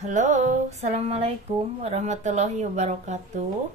Halo, assalamualaikum warahmatullahi wabarakatuh.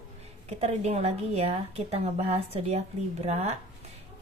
Kita reading lagi ya. Kita ngebahas zodiak Libra.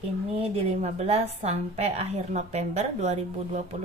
Ini di 15 sampai akhir November 2021.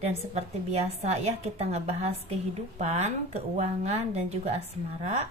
Dan seperti biasa ya, kita ngebahas kehidupan, keuangan, dan juga asmara.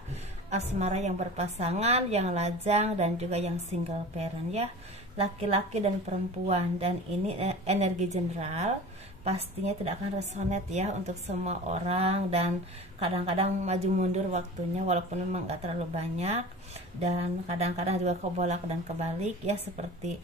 Asmara yang berpasangan, yang lajang, dan juga yang single parent ya. Laki-laki dan perempuan. Dan ini energi general, pastinya tidak akan resonate ya untuk semua orang, dan kadang-kadang maju mundur waktunya walaupun memang nggak terlalu banyak, dan kadang-kadang juga kebolak dan kebalik ya, seperti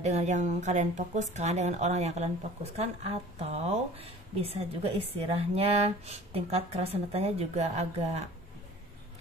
dengan yang kalian fokuskan, dengan orang yang kalian fokuskan, atau bisa juga istilahnya tingkat kerasanetannya juga agak,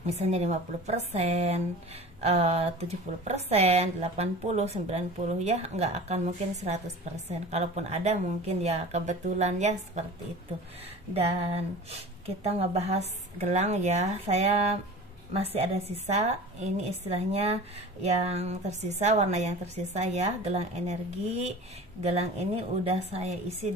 misalnya 50%, 70%, 80, 90 ya, nggak akan mungkin 100%. Kalaupun ada mungkin ya kebetulan ya, seperti itu. Dan kita ngebahas gelang ya, saya masih ada sisa, ini istilahnya yang tersisa, warna yang tersisa ya, gelang energi. Gelang ini udah saya isi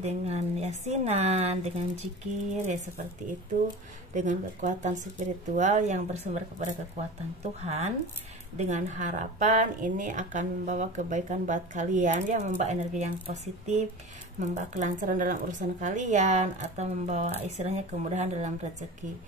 dengan yasinan, dengan zikir ya, seperti itu, dengan kekuatan spiritual yang bersumber kepada kekuatan Tuhan, dengan harapan ini akan membawa kebaikan buat kalian ya, membawa energi yang positif, membawa kelancaran dalam urusan kalian, atau membawa istilahnya kemudahan dalam rezeki,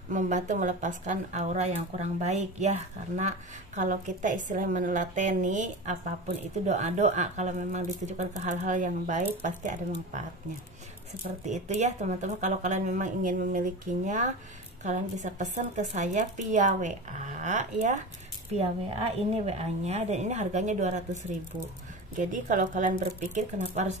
membantu melepaskan aura yang kurang baik ya. Karena kalau kita istilahnya menelateni apapun itu, doa-doa kalau memang ditujukan ke hal-hal yang baik, pasti ada manfaatnya. Seperti itu ya teman-teman. Kalau kalian memang ingin memilikinya, kalian bisa pesan ke saya via WA ya, via WA. Ini WA nya, dan ini harganya 200.000. Jadi kalau kalian berpikir kenapa harus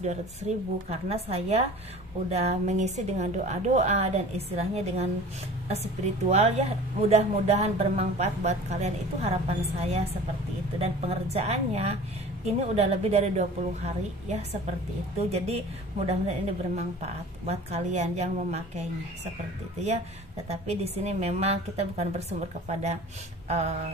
200.000, karena saya udah mengisi dengan doa-doa dan istilahnya dengan spiritual ya, mudah-mudahan bermanfaat buat kalian, itu harapan saya seperti itu. Dan pengerjaannya ini udah lebih dari 20 hari ya, seperti itu. Jadi mudah-mudahan ini bermanfaat buat kalian yang memakainya, seperti itu ya. Tetapi di sini memang kita bukan bersumber kepada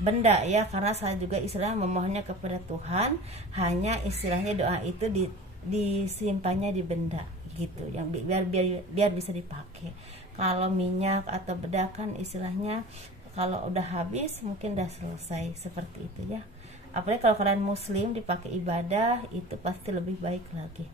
benda ya, karena saya juga istilahnya memohonnya kepada Tuhan, hanya istilahnya doa itu disimpannya di benda gitu, yang biar bisa dipakai. Kalau minyak atau bedak kan istilahnya kalau udah habis mungkin udah selesai, seperti itu ya. Apalagi kalau kalian muslim dipakai ibadah, itu pasti lebih baik lagi.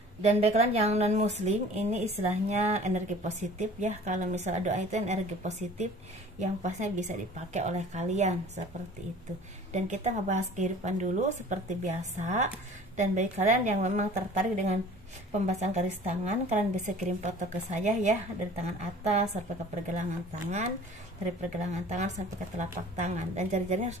Dan background yang non muslim ini istilahnya energi positif ya. Kalau misalnya doa itu energi positif yang pastinya bisa dipakai oleh kalian, seperti itu. Dan kita ngebahas kehidupan dulu seperti biasa. Dan bagi kalian yang memang tertarik dengan pembahasan garis tangan, kalian bisa kirim foto ke saya ya, dari tangan atas sampai ke pergelangan tangan, dari pergelangan tangan sampai ke telapak tangan, dan jari-jarinya harus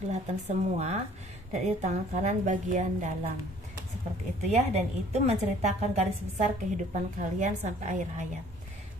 kelihatan semua, dan itu tangan kanan bagian dalam, seperti itu ya. Dan itu menceritakan garis besar kehidupan kalian sampai akhir hayat.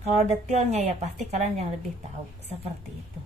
Kalau detailnya ya pasti kalian yang lebih tahu, seperti itu.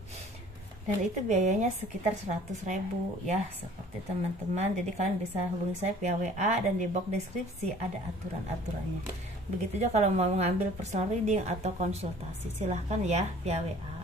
Dan itu biayanya sekitar 100.000 ya, seperti teman-teman. Jadi kalian bisa hubungi saya via WA, dan di box deskripsi ada aturan-aturannya. Begitu juga kalau mau mengambil personal reading atau konsultasi, silahkan ya via WA.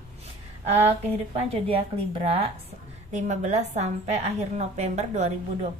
Kehidupan zodiak Libra 15 sampai akhir November 2021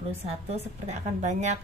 seperti akan banyak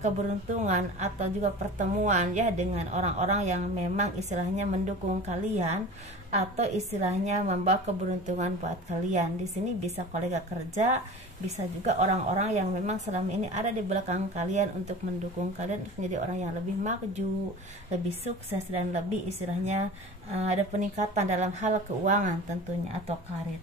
keberuntungan atau juga pertemuan ya, dengan orang-orang yang memang istilahnya mendukung kalian, atau istilahnya membawa keberuntungan buat kalian. Di sini bisa kolega kerja, bisa juga orang-orang yang memang selama ini ada di belakang kalian untuk mendukung kalian untuk menjadi orang yang lebih maju, lebih sukses, dan lebih istilahnya ada peningkatan dalam hal keuangan tentunya, atau karir.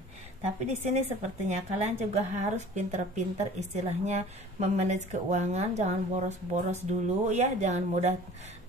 Tapi di sini sepertinya kalian juga harus pinter-pinter istilahnya memanage keuangan, jangan boros-boros dulu ya, jangan mudah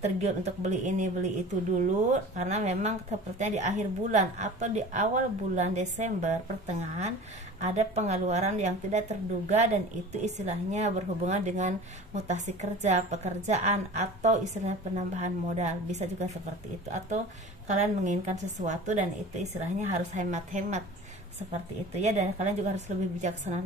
tergiur untuk beli ini beli itu dulu, karena memang sepertinya di akhir bulan atau di awal bulan Desember pertengahan ada pengeluaran yang tidak terduga, dan itu istilahnya berhubungan dengan mutasi kerja, pekerjaan, atau istilahnya penambahan modal, bisa juga seperti itu. Atau kalian menginginkan sesuatu dan itu istilahnya harus hemat-hemat, seperti itu ya. Dan kalian juga harus lebih bijaksana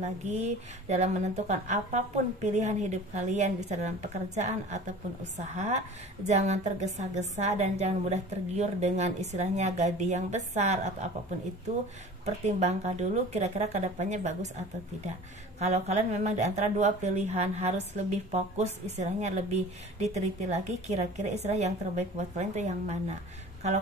lagi dalam menentukan apapun pilihan hidup kalian, bisa dalam pekerjaan ataupun usaha. Jangan tergesa-gesa dan jangan mudah tergiur dengan istilahnya gaji yang besar atau apapun itu. Pertimbangkan dulu kira-kira kedepannya bagus atau tidak. Kalau kalian memang di antara dua pilihan harus lebih fokus, istilahnya lebih diteliti lagi kira-kira istilah yang terbaik buat kalian itu yang mana. Kalau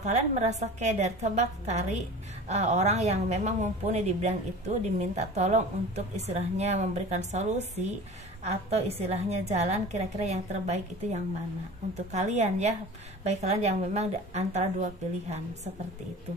kalian merasa keder, coba cari orang yang memang mumpuni di bidang itu, diminta tolong untuk istilahnya memberikan solusi atau istilahnya jalan kira-kira yang terbaik itu yang mana untuk kalian ya. Baik kalian yang memang di antara dua pilihan seperti itu.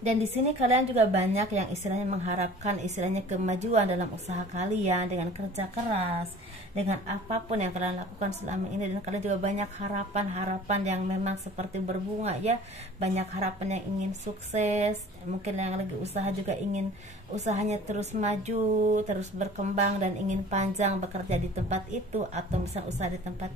Dan di sini kalian juga banyak yang istilahnya mengharapkan istilahnya kemajuan dalam usaha kalian dengan kerja keras, dengan apapun yang kalian lakukan selama ini. Dan kalian juga banyak harapan-harapan yang memang seperti berbunga ya. Banyak harapan yang ingin sukses, mungkin yang lagi usaha juga ingin usahanya terus maju, terus berkembang dan ingin panjang bekerja di tempat itu atau misalnya usaha di tempat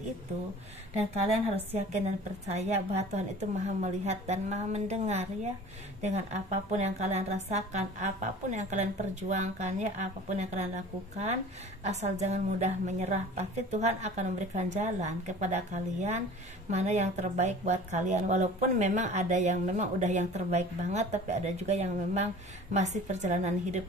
itu. Dan kalian harus yakin dan percaya bahwa Tuhan itu maha melihat dan maha mendengar ya. Dengan apapun yang kalian rasakan, apapun yang kalian perjuangkan ya, apapun yang kalian lakukan, asal jangan mudah menyerah. Pasti Tuhan akan memberikan jalan kepada kalian mana yang terbaik buat kalian. Walaupun memang ada yang memang udah yang terbaik banget, tapi ada juga yang memang masih perjalanan hidup,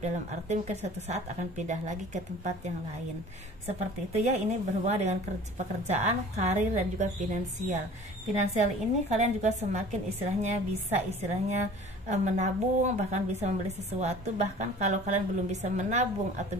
dalam arti mungkin suatu saat akan pindah lagi ke tempat yang lain. Seperti itu ya. Ini berhubungan dengan pekerjaan, karir, dan juga finansial. Finansial ini kalian juga semakin istilahnya bisa istilahnya menabung, bahkan bisa membeli sesuatu. Bahkan kalau kalian belum bisa menabung atau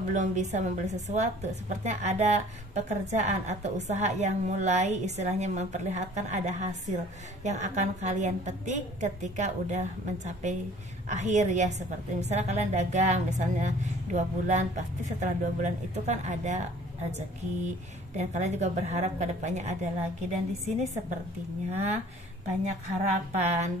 belum bisa membeli sesuatu, sepertinya ada pekerjaan atau usaha yang mulai istilahnya memperlihatkan ada hasil yang akan kalian petik ketika udah mencapai akhir ya. Seperti misalnya kalian dagang misalnya 2 bulan, pasti setelah 2 bulan itu kan ada rezeki dan kalian juga berharap kedepannya ada lagi. Dan di sini sepertinya banyak harapan,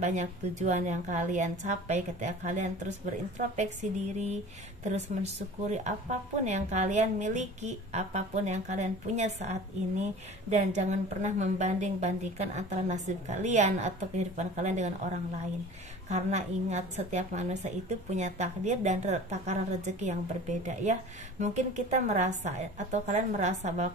banyak tujuan yang kalian capai ketika kalian terus berintrospeksi diri, terus mensyukuri apapun yang kalian miliki, apapun yang kalian punya saat ini. Dan jangan pernah membanding-bandingkan antara nasib kalian atau kehidupan kalian dengan orang lain. Karena ingat, setiap manusia itu punya takdir dan takaran rezeki yang berbeda ya. Mungkin kita merasa atau kalian merasa bahwa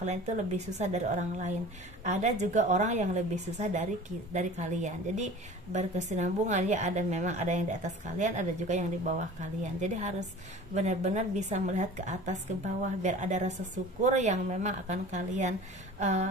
kalian itu lebih susah dari orang lain. Ada juga orang yang lebih susah dari kalian. Jadi berkesinambungan ya, memang ada yang di atas kalian, ada juga yang di bawah kalian. Jadi harus benar-benar bisa melihat ke atas ke bawah biar ada rasa syukur yang memang akan kalian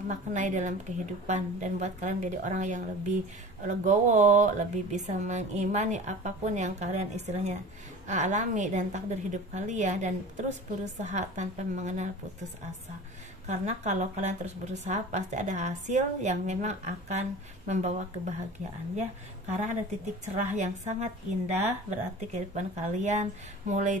maknai dalam kehidupan, dan buat kalian jadi orang yang lebih legowo, lebih bisa mengimani apapun yang kalian istilahnya alami dan takdir hidup kalian, dan terus berusaha tanpa mengenal putus asa. Karena kalau kalian terus berusaha pasti ada hasil yang memang akan membawa kebahagiaan ya. Karena ada titik cerah yang sangat indah, berarti kehidupan kalian mulai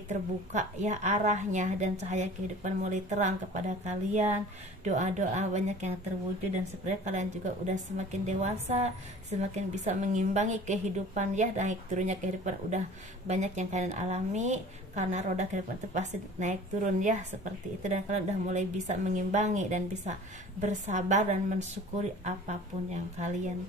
terbuka ya arahnya, dan cahaya kehidupan mulai terang kepada kalian. Doa-doa banyak yang terwujud, dan sebenarnya kalian juga udah semakin dewasa, semakin bisa mengimbangi kehidupan ya. Naik turunnya kehidupan udah banyak yang kalian alami, karena roda kehidupan itu pasti naik turun ya, seperti itu. Dan kalian udah mulai bisa mengimbangi dan bisa bersabar dan mensyukuri apapun yang kalian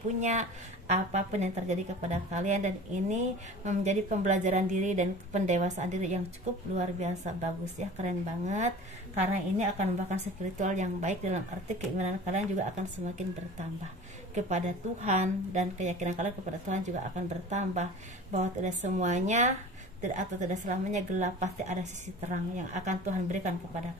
punya, apapun yang terjadi kepada kalian. Dan ini menjadi pembelajaran diri dan pendewasaan diri yang cukup luar biasa bagus ya, keren banget. Karena ini akan membawakan spiritual yang baik, dalam arti keimanan kalian juga akan semakin bertambah kepada Tuhan, dan keyakinan kalian kepada Tuhan juga akan bertambah, bahwa tidak semuanya atau tidak selamanya gelap, pasti ada sisi terang yang akan Tuhan berikan kepada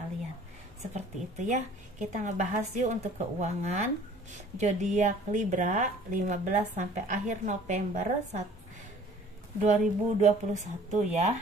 kalian. Seperti itu ya. Kita ngebahas yuk untuk keuangan zodiak Libra 15 sampai akhir November 2021 ya.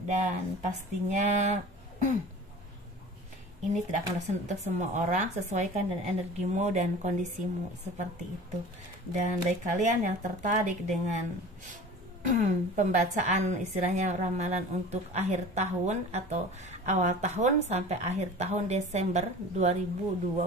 Dan pastinya ini tidak akan langsung untuk semua orang, sesuaikan dengan energimu dan kondisimu, seperti itu. Dan bagi kalian yang tertarik dengan pembacaan istilahnya ramalan untuk akhir tahun atau awal tahun sampai akhir tahun Desember 2022,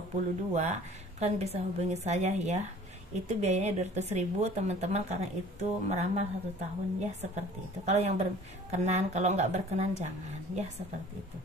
kalian bisa hubungi saya ya. Itu biayanya 200.000 teman-teman, karena itu meramal 1 tahun ya, seperti itu. Kalau yang berkenan, kalau nggak berkenan jangan ya, seperti itu.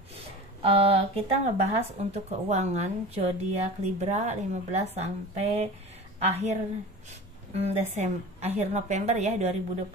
Kita ngebahas untuk keuangan zodiak Libra 15 sampai akhir akhir November ya 2021.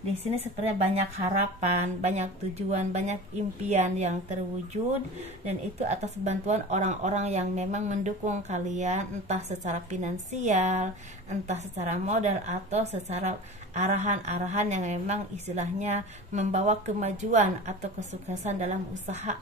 Di sini sebenarnya banyak harapan, banyak tujuan, banyak impian yang terwujud, dan itu atas bantuan orang-orang yang memang mendukung kalian, entah secara finansial, entah secara modal, atau secara arahan-arahan yang memang istilahnya membawa kemajuan atau kesuksesan dalam usaha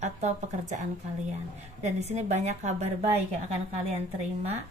atau pekerjaan kalian. Dan di sini banyak kabar baik yang akan kalian terima,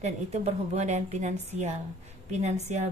dan itu berhubungan dengan finansial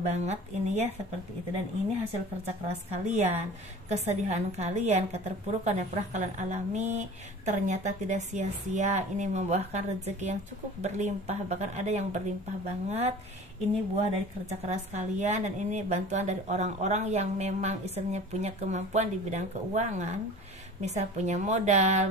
banget ini ya, seperti itu. Dan ini hasil kerja keras kalian, kesedihan kalian, keterpurukan yang pernah kalian alami ternyata tidak sia-sia. Ini membuahkan rezeki yang cukup berlimpah, bahkan ada yang berlimpah banget. Ini buah dari kerja keras kalian, dan ini bantuan dari orang-orang yang memang istilahnya punya kemampuan di bidang keuangan, misal punya modal,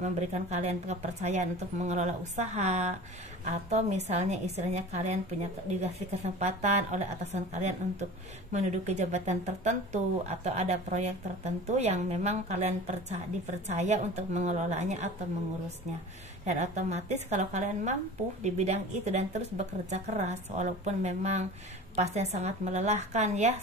memberikan kalian kepercayaan untuk mengelola usaha, atau misalnya istilahnya kalian dikasih kesempatan oleh atasan kalian untuk menduduki jabatan tertentu, atau ada proyek tertentu yang memang kalian dipercaya untuk mengelolanya atau mengurusnya. Dan otomatis kalau kalian mampu di bidang itu dan terus bekerja keras, walaupun memang pastinya sangat melelahkan ya,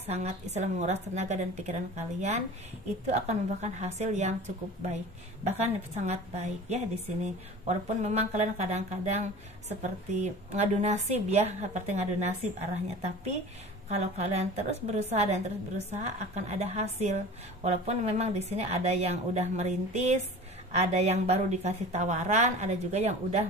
sangat istilah menguras tenaga dan pikiran kalian, itu akan membuahkan hasil yang cukup baik, bahkan sangat baik ya di sini. Walaupun memang kalian kadang-kadang seperti ngadu nasib ya, seperti ngadu nasib arahnya, tapi kalau kalian terus berusaha dan terus berusaha akan ada hasil. Walaupun memang di sini ada yang udah merintis, ada yang baru dikasih tawaran, ada juga yang udah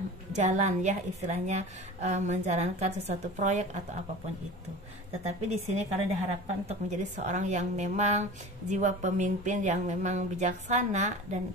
jalan ya istilahnya menjalankan sesuatu proyek atau apapun itu. Tetapi di sini kalian diharapkan untuk menjadi seorang yang memang jiwa pemimpin yang memang bijaksana dan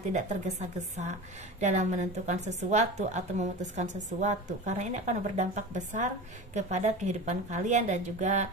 tidak tergesa-gesa dalam menentukan sesuatu atau memutuskan sesuatu, karena ini akan berdampak besar kepada kehidupan kalian dan juga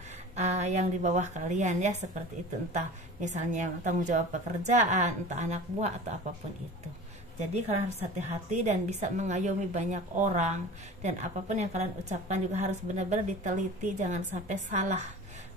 yang di bawah kalian ya, seperti itu. Entah misalnya tanggung jawab pekerjaan, entah anak buah atau apapun itu. Jadi kalian harus hati-hati dan bisa mengayomi banyak orang, dan apapun yang kalian ucapkan juga harus benar-benar diteliti, jangan sampai salah,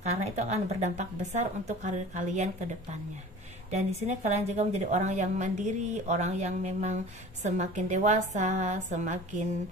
karena itu akan berdampak besar untuk karir kalian ke depannya. Dan di sini kalian juga menjadi orang yang mandiri, orang yang memang semakin dewasa, semakin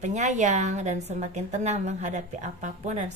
penyayang, dan semakin tenang menghadapi apapun dan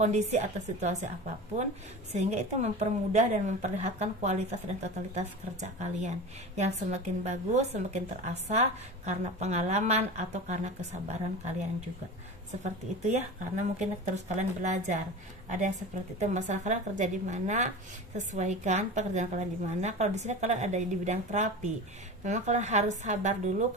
kondisi atau situasi apapun, sehingga itu mempermudah dan memperlihatkan kualitas dan totalitas kerja kalian yang semakin bagus, semakin terasa karena pengalaman atau karena kesabaran kalian juga. Seperti itu ya, karena mungkin terus kalian belajar. Ada yang seperti itu, masalah kalian kerja di mana, sesuaikan pekerjaan kalian di mana. Kalau di sini kalian ada di bidang terapi, memang kalian harus sabar dulu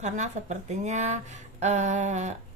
karena sepertinya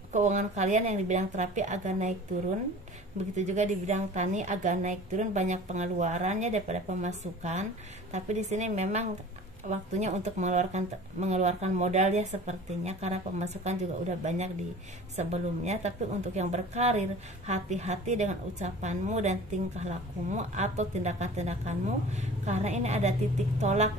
keuangan kalian yang di bidang terapi agak naik turun. Begitu juga di bidang tani agak naik turun, banyak pengeluarannya daripada pemasukan. Tapi di sini memang waktunya untuk mengeluarkan modal ya sepertinya, karena pemasukan juga udah banyak di sebelumnya. Tapi untuk yang berkarir, hati-hati dengan ucapanmu dan tingkah lakumu atau tindakan-tindakanmu, karena ini ada titik tolak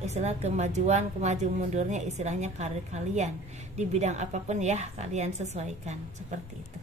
istilah kemajuan mundurnya istilahnya karir kalian di bidang apapun ya, kalian sesuaikan seperti itu.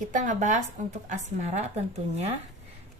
Kita ngebahas untuk asmara tentunya,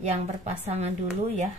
yang berpasangan dulu ya.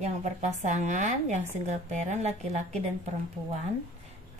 Yang berpasangan, yang single parent, laki-laki dan perempuan.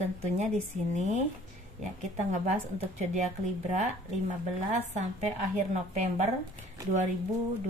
Tentunya di sini ya kita ngebahas untuk zodiak Libra 15 sampai akhir November 2021.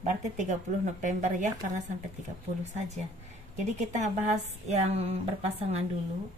Berarti 30 November ya, karena sampai 30 saja. Jadi kita ngebahas yang berpasangan dulu.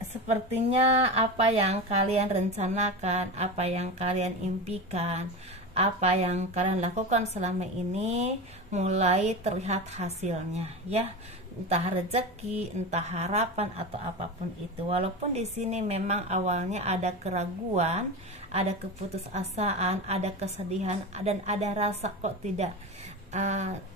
Sepertinya apa yang kalian rencanakan, apa yang kalian impikan, apa yang kalian lakukan selama ini mulai terlihat hasilnya ya, entah rezeki, entah harapan atau apapun itu. Walaupun di sini memang awalnya ada keraguan, ada keputusasaan, ada kesedihan, dan ada rasa kok tidak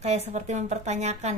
kayak seperti mempertanyakan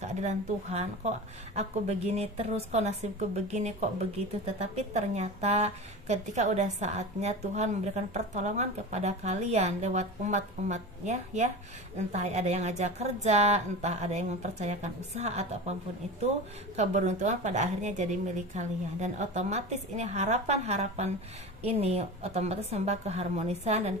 keadilan Tuhan, kok aku begini terus, kok nasibku begini, kok begitu. Tetapi ternyata ketika udah saatnya Tuhan memberikan pertolongan kepada kalian lewat umat-umatnya ya, entah ada yang ngajak kerja, entah ada yang mempercayakan usaha atau apapun itu, keberuntungan pada akhirnya jadi milik kalian. Dan otomatis ini harapan ini otomatis membawa keharmonisan dan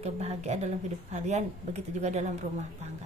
kebahagiaan dalam hidup kalian, begitu juga dalam rumah tangga.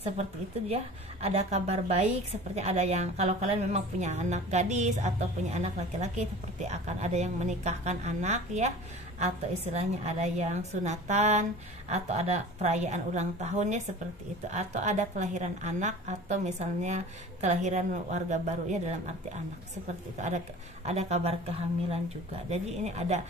seperti itu ya. Ada kabar baik, seperti ada yang kalau kalian memang punya anak gadis atau punya anak laki-laki, seperti akan ada yang menikahkan anak ya, atau istilahnya ada yang sunatan, atau ada perayaan ulang tahunnya seperti itu, atau ada kelahiran anak, atau misalnya kelahiran warga baru ya, dalam arti anak seperti itu. Ada kabar kehamilan juga. Jadi ini ada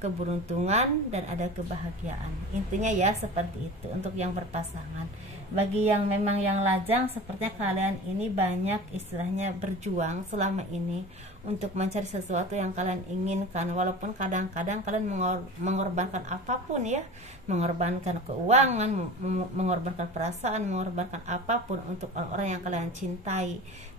keberuntungan dan ada kebahagiaan, intinya ya seperti itu untuk yang berpasangan. Bagi yang memang yang lajang, sepertinya kalian ini banyak istilahnya berjuang selama ini untuk mencari sesuatu yang kalian inginkan, walaupun kadang-kadang kalian mengorbankan apapun ya, mengorbankan keuangan, mengorbankan perasaan, mengorbankan apapun untuk orang-orang yang kalian cintai,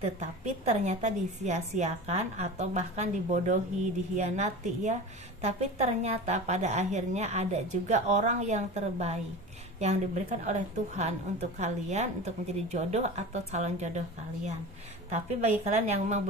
tetapi ternyata disia-siakan atau bahkan dibodohi, dihianati ya. Tapi ternyata pada akhirnya ada juga orang yang terbaik yang diberikan oleh Tuhan untuk kalian, untuk menjadi jodoh atau calon jodoh kalian. Tapi bagi kalian yang memang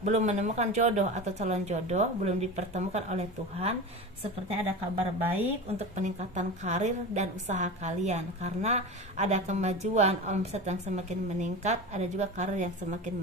belum menemukan jodoh atau calon jodoh, belum dipertemukan oleh Tuhan, sepertinya ada kabar baik untuk peningkatan karir dan usaha kalian, karena ada kemajuan, omset yang semakin meningkat, ada juga karir yang semakin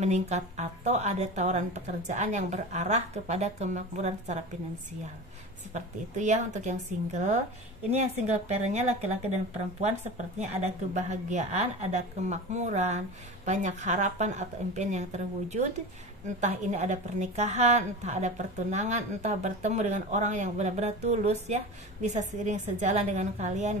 meningkat, atau ada tawaran pekerjaan yang berarah kepada kemakmuran secara finansial. Seperti itu ya untuk yang single. Ini yang single parentnya laki-laki dan perempuan, sepertinya ada kebahagiaan, ada kemakmuran, banyak harapan atau impian yang terwujud. Entah ini ada pernikahan, entah ada pertunangan, entah bertemu dengan orang yang benar-benar tulus ya, bisa seiring sejalan dengan kalian,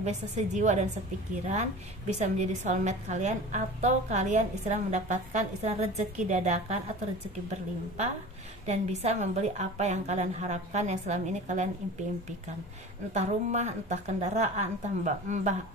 bisa sejiwa dan sepikiran, bisa menjadi soulmate kalian, atau kalian istilah mendapatkan istilah rezeki dadakan atau rezeki berlimpah, dan bisa membeli apa yang kalian harapkan, yang selama ini kalian impi-impikan, entah rumah, entah kendaraan,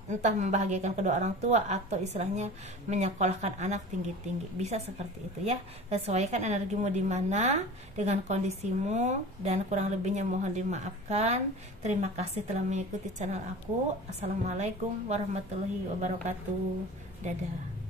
entah membahagiakan kedua orang tua, atau istilahnya menyekolahkan anak tinggi-tinggi. Bisa seperti itu ya. Sesuaikan energimu di mana dengan kondisimu, dan kurang lebihnya mohon dimaafkan. Terima kasih telah mengikuti channel aku. Assalamualaikum warahmatullahi wabarakatuh. Dadah.